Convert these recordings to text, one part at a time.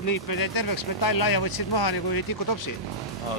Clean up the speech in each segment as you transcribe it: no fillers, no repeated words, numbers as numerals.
puuliipmed ja terveks metall laia võtsid maha nagu tikutopsi.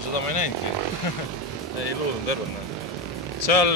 Seda ma ei näinudki. Ei luudnud tervena. Seal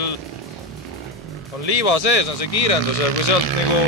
on liiva sees, on see kiirendus ja kui sealt nagu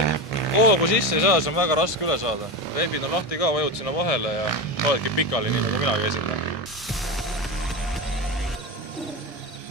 hoogu sisse ei saa, siis on väga raske üle saada. Veebid on lahti ka, vajud sinna vahele ja saadki pikali, nii nagu mina käisin.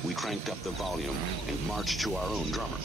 We cranked up the volume and marched to our own drummer.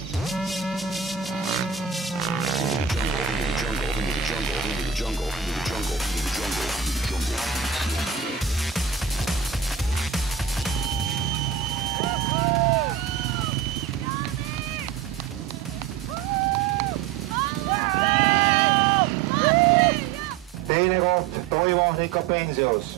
Teine koht, Toivo Nikopensius.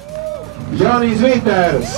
Janis Viiters.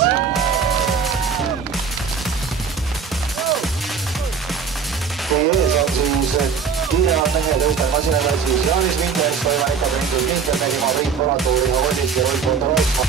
Teie ees on siis kiiremad mehed õutel masinadel siis Janis Viiters, Toivo Nikopensius, Viiters nägima Priit Polatu, Riho Kollik ja Roy Pontaroosma.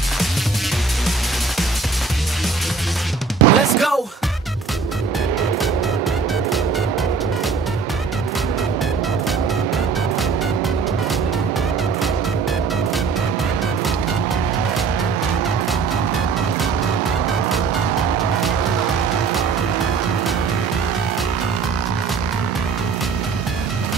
Let's go!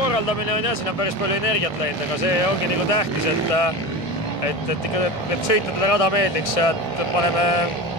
Korraldamine on jah, siin on päris palju energiat läinud, aga see ongi nagu tähtis, et ikka peab sõitudele rada meeldiks, et paneme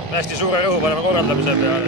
hästi suure rõhu, paneme korraldamise peale.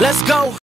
Let's go!